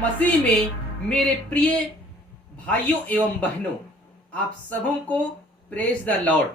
मसीह में मेरे प्रिय भाइयों एवं बहनों, आप सबों को प्रेज द लॉर्ड।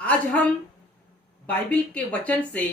आज हम बाइबल के वचन से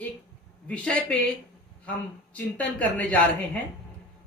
एक विषय पे हम चिंतन करने जा रहे हैं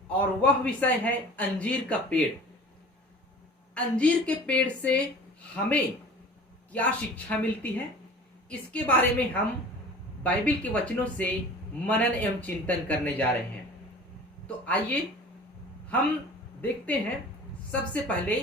और वह विषय है अंजीर का पेड़। अंजीर के पेड़ से हमें क्या शिक्षा मिलती है, इसके बारे में हम बाइबल के वचनों से मनन एवं चिंतन करने जा रहे हैं। तो आइए हम देखते हैं। सबसे पहले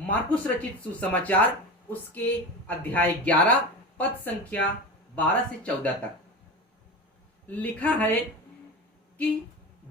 मार्कुस रचित सुसमाचार उसके अध्याय 11 पद संख्या 12 से 14 तक लिखा है कि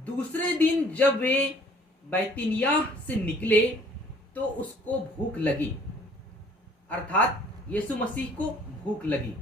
दूसरे दिन जब वे बैतनिय्याह से निकले तो उसको भूख लगी, अर्थात यीशु मसीह को भूख लगी,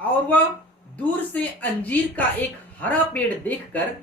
और वह दूर से अंजीर का एक हरा पेड़ देखकर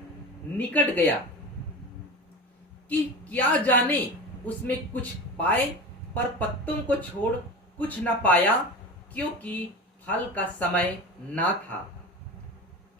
निकट गया कि क्या जाने उसमें कुछ पाए, पर पत्तों को छोड़ कुछ न पाया, क्योंकि फल का समय ना था।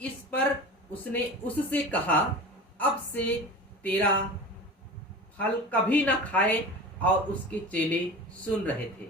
इस पर उसने उससे कहा, अब से तेरा फल कभी न खाए। और उसके चेले सुन रहे थे।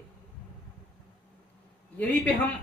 यहीं पे हम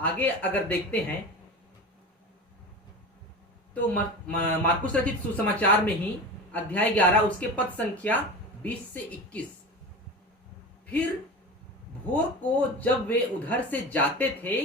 आगे अगर देखते हैं तो मार्कुस रचित सुसमाचार में ही अध्याय 11 उसके पद संख्या 20 से 21, फिर भोर को जब वे उधर से जाते थे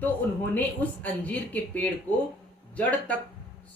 तो उन्होंने उस अंजीर के पेड़ को जड़ तक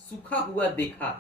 सूखा हुआ देखा।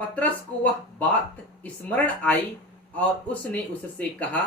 पतरस को वह बात स्मरण आई और उसने उससे कहा,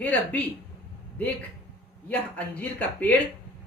हे रब्बी, देख, यह अंजीर का पेड़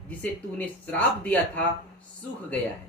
जिसे तूने श्राप दिया था सूख गया है।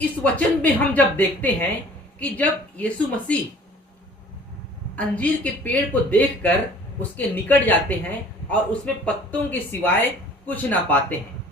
इस वचन में हम जब देखते हैं कि जब यीशु मसीह अंजीर के पेड़ को देखकर उसके निकट जाते हैं और उसमें पत्तों के सिवाय कुछ ना पाते हैं,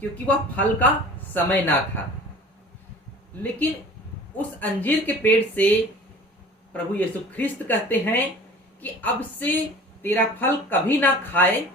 क्योंकि वह फल का समय ना था। लेकिन उस अंजीर के पेड़ से प्रभु यीशु ख्रिस्त कहते हैं कि अब से तेरा फल कभी ना खाए।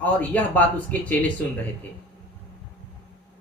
और यह बात उसके चेले सुन रहे थे।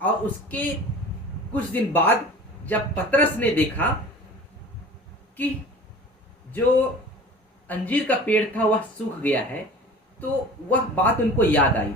और उसके कुछ दिन बाद जब पतरस ने देखा कि जो अंजीर का पेड़ था वह सूख गया है, तो वह बात उनको याद आई।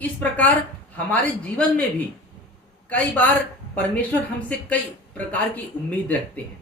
इस प्रकार हमारे जीवन में भी कई बार परमेश्वर हमसे कई प्रकार की उम्मीद रखते हैं।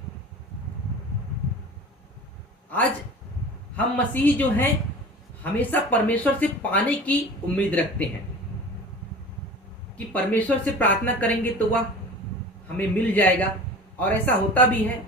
आज हम मसीही जो हैं हमेशा परमेश्वर से पाने की उम्मीद रखते हैं कि परमेश्वर से प्रार्थना करेंगे तो वह हमें मिल जाएगा। और ऐसा होता भी है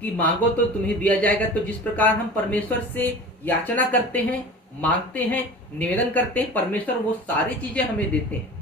कि मांगो तो तुम्हें दिया जाएगा। तो जिस प्रकार हम परमेश्वर से याचना करते हैं, मांगते हैं, निवेदन करते हैं, परमेश्वर वो सारी चीजें हमें देते हैं।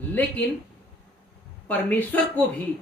लेकिन परमेश्वर को भी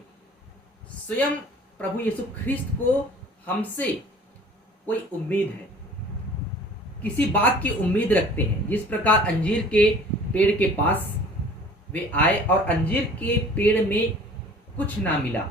स्वयं प्रभु यीशु ख्रिस्त को हमसे कोई उम्मीद है, किसी बात की उम्मीद रखते हैं। जिस प्रकार अंजीर के पेड़ के पास वे आए और अंजीर के पेड़ में कुछ ना मिला,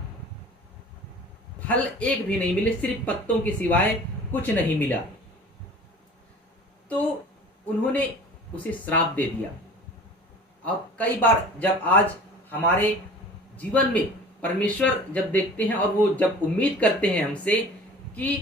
फल एक भी नहीं मिले, सिर्फ पत्तों के सिवाय कुछ नहीं मिला, तो उन्होंने उसे श्राप दे दिया। अब कई बार जब आज हमारे जीवन में परमेश्वर जब देखते हैं और वो जब उम्मीद करते हैं हमसे कि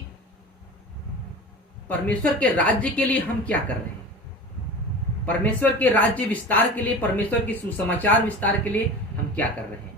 परमेश्वर के राज्य के लिए हम क्या कर रहे हैं, परमेश्वर के राज्य विस्तार के लिए, परमेश्वर के सुसमाचार विस्तार के लिए हम क्या कर रहे हैं,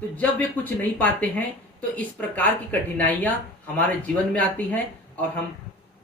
तो जब वे कुछ नहीं पाते हैं तो इस प्रकार की कठिनाइयां हमारे जीवन में आती हैं और हम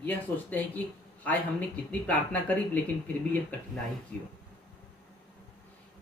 यह सोचते हैं कि हाय, हमने कितनी प्रार्थना करी लेकिन फिर भी यह कठिनाई क्यों।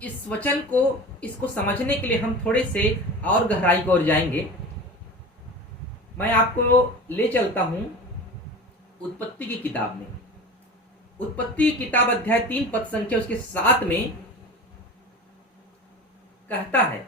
इस वचन को, इसको समझने के लिए हम थोड़े से और गहराई की ओर जाएंगे। मैं आपको ले चलता हूं उत्पत्ति की किताब में। उत्पत्ति की किताब अध्याय 3 पद संख्या उसके 7 में कहता है,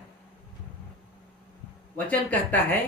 वचन कहता है,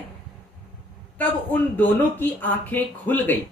तब उन दोनों की आंखें खुल गई।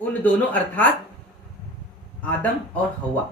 उन दोनों अर्थात आदम और हव्वा,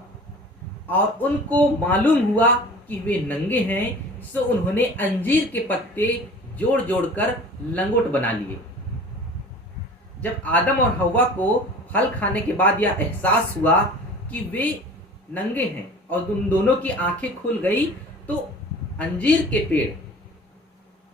और उनको मालूम हुआ कि वे नंगे हैं, सो उन्होंने अंजीर के पत्ते जोड़ जोड़कर लंगोट बना लिए। जब आदम और हव्वा को फल खाने के बाद यह एहसास हुआ कि वे नंगे हैं और उन दोनों की आंखें खुल गई, तो अंजीर के पेड़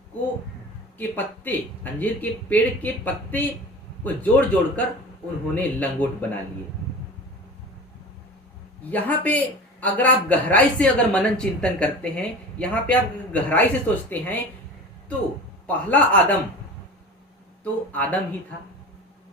को के पत्ते अंजीर के पेड़ के पत्ते को जोड़ जोड़कर उन्होंने लंगोट बना लिए। यहाँ पे अगर आप गहराई से अगर मनन चिंतन करते हैं, यहाँ पे आप गहराई से सोचते हैं, तो पहला आदम तो आदम ही था,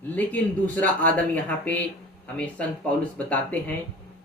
लेकिन दूसरा आदम यहाँ पे हमें संत पौलुस बताते हैं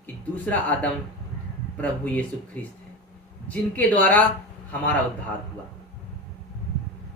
कि दूसरा आदम प्रभु यीशु ख्रिस्त है, जिनके द्वारा हमारा उद्धार हुआ।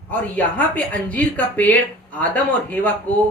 और यहाँ पे अंजीर का पेड़ आदम और हेवा को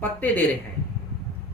पत्ते दे रहे हैं,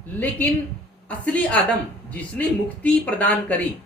लेकिन असली आदम जिसने मुक्ति प्रदान करी,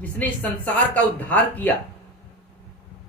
जिसने संसार का उद्धार किया,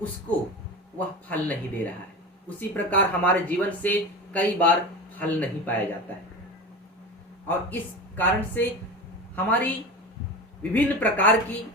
उसको वह फल नहीं दे रहा है। उसी प्रकार हमारे जीवन से कई बार फल नहीं पाया जाता है, और इस कारण से हमारी विभिन्न प्रकार की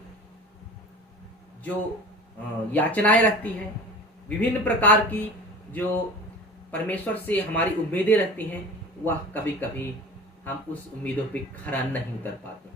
जो याचनाएं रहती हैं, विभिन्न प्रकार की जो परमेश्वर से हमारी उम्मीदें रहती हैं, वह कभी कभी हम उस उम्मीदों पे खरा नहीं उतर पाते।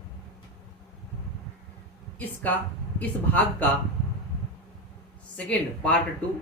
इस भाग का सेकेंड पार्ट 2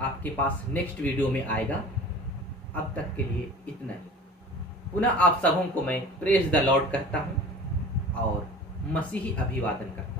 आपके पास नेक्स्ट वीडियो में आएगा। अब तक के लिए इतना ही। पुनः आप सबों को मैं प्रेज द लॉर्ड कहता हूँ और मसीही अभिवादन करता हूँ।